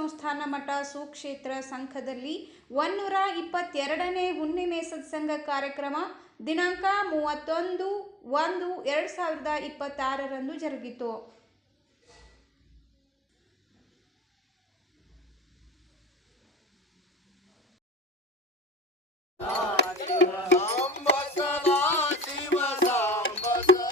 ಸಂಸ್ಥಾನ ಮಠ ಸುಕ್ಷೇತ್ರ ಸಂಘದಲ್ಲಿ 122ನೇ ಹುಣ್ಣಿಮೆ ಸತ್ಸಂಗ ಕಾರ್ಯಕ್ರಮ ದಿನಾಂಕ 31/1/2026ರಂದು ಜರುಗಿತು.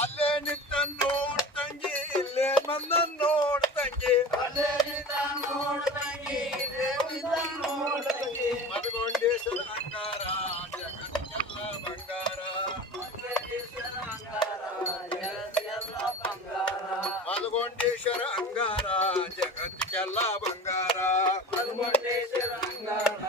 ಅಲ್ಲೇ ನಿಂತ ನೋಡ್ ತಂಗಿ ಇಲ್ಲೇ ಬಂದ ನೋಡ್ ತಂಗಿ ಮದಗೊಂಡೇಶ್ವರ ಅಂಗಾರ ಜಗತ್ತಿಗೆಲ್ಲ ಬಂಗಾರ ಮದಗೊಂಡೇಶ್ವರ ಅಂಗಾರ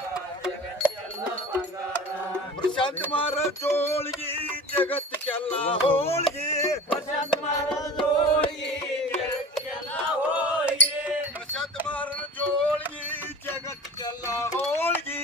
ಜಗತ್ತಿಗೆಲ್ಲ ಬಂಗಾರ ಪ್ರಶಾಂತ್ ಮಾರ ಜೋಳಿಗೆ ಜಗತ್ತಿಗೆಲ್ಲ ಹೋಳಿಗೆ ಪ್ರಶಾಂತ್ ಮಾರ ಜೋಳಿಗೆ ಜಗತ್ತಿಗೆಲ್ಲ ಹೋಳಿಗೆ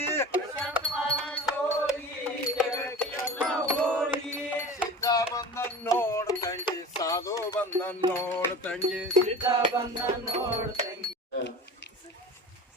ಸಿದ್ಧ ಬಂದ ನೋಡ್ ತಂಗಿ ಸಾಧು ಬಂದ ನೋಡ್ ತಂಗಿ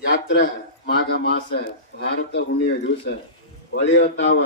ಯಾತ್ರ ಮಾಘ ಮಾಸ ಭಾರತ ಹುಣ್ಣಿಯ ದಿವಸ ಹೊಳೆಯುತ್ತಾವ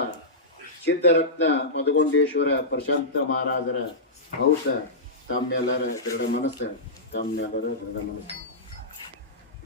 ಸಿದ್ಧರತ್ನ ಮದಗೊಂಡೇಶ್ವರ ಪ್ರಶಾಂತ ಮಹಾರಾಜರ ಹೌಸ ತಮ್ಮೆಲ್ಲರ ದೃಢ ಮನಸ್ಸು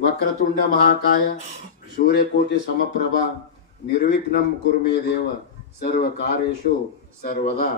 ವಕ್ರತುಂಡ ಮಹಾಕಾಯ ಸೂರ್ಯಕೋಟಿ ಸಮಪ್ರಭಾ ನಿರ್ವಿಘ್ನಂ ಕುರುಮೇ ದೇವ ಸರ್ವ ಕಾರ್ಯೇಷು ಸರ್ವದಾ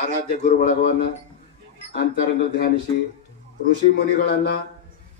ಆರಾಧ್ಯ ಗುರು ಬಳಗವನ್ನು ಅಂತರಂಗ ಧ್ಯಾನಿಸಿ ಋಷಿ ಮುನಿಗಳನ್ನು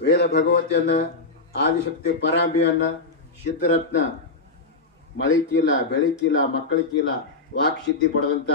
ವೇದ ಭಗವತಿಯನ್ನು ಆದಿಶಕ್ತಿ ಪರಾಂಬಿಯನ್ನು ಸಿದ್ಧರತ್ನ ಮಳಿಕೀಲ ಬೆಳಕಿಲ್ಲ ಮಕ್ಕಳಿಕೀಲ ವಾಕ್ಸಿದ್ಧಿ ಪಡೆದಂಥ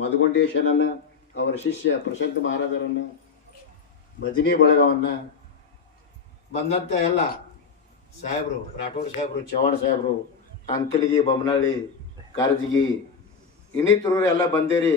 ಮದಗೊಂಡೇಶನನ್ನು ಅವರ ಶಿಷ್ಯ ಪ್ರಶಾಂತ ಮಹಾರಾಜರನ್ನು ಭಜನಿ ಬಳಗವನ್ನು ಬಂದಂಥ ಎಲ್ಲ ಸಾಹೇಬರು ರಾಠೋಡ್ ಸಾಹೇಬರು ಚವ್ಹಾಣ್ ಸಾಹೇಬರು ಅಂಕಲಿಗಿ ಬೊಮ್ಮನಹಳ್ಳಿ ಕಾರಜಗಿ ಇನ್ನಿತರು ಎಲ್ಲ ಬಂದೇರಿ.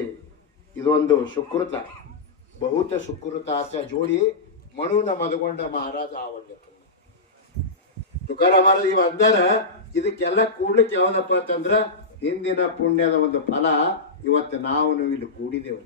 ಇದೊಂದು ಸುಕೃತ ಬಹುತ ಸುಕೃತ ಆಸ ಜೋಡಿ ಮಣುನ ಮದಗೊಂಡ ಮಹಾರಾಜ ಆವಡ್ಡ ತುಕಾರಾಮ ಮಹಾರಾಜ ಇವ ಅಂದಾರ ಇದಕ್ಕೆಲ್ಲ ಕೂಡ್ಲಿಕ್ಕೆ ಯಾವ್ದಪ್ಪ ಅಂತಂದ್ರ ಹಿಂದಿನ ಪುಣ್ಯದ ಒಂದು ಫಲ. ಇವತ್ತು ನಾವು ಇಲ್ಲಿ ಕೂಡಿದೆವು.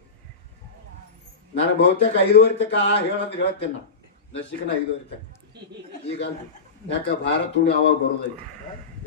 ನಾನು ಬಹುತೇಕ 5:30 ತಕ ಹೇಳಂದ್ರೆ ಹೇಳ್ತೇನೆ. ನಾನು ನಸಿಕನ 5:30 ತಕ ಈಗ ಯಾಕ ಭಾರತ ತುಣಿ ಅವಾಗ ಬರೋದಿಲ್ಲ.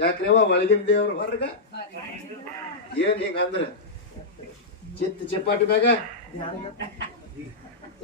ಯಾಕ್ರಿ ಅವ ಒಳಗಿನ ದೇವ್ರ ಹೊರಗ ಏನ್ ಹಿಂಗಂದ್ರೆ ಚಿಪ್ಪಾಟಿ ಮ್ಯಾಗ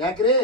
ಯಾಕ್ರಿ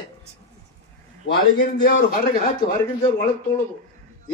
ಒಳಗಿನ ದೇವ್ರು ಹೊರಗೆ ಹಾಕಿ ಹೊರಗಿನ ದೇವ್ರು ಒಳಗೆ ತೊಳೋದು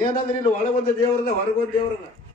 ಏನಂದ್ರೆ ಇಲ್ಲಿ ಒಳಗೊಂದು ದೇವ್ರದ ಹೊರಗೊಂದು ದೇವ್ರದ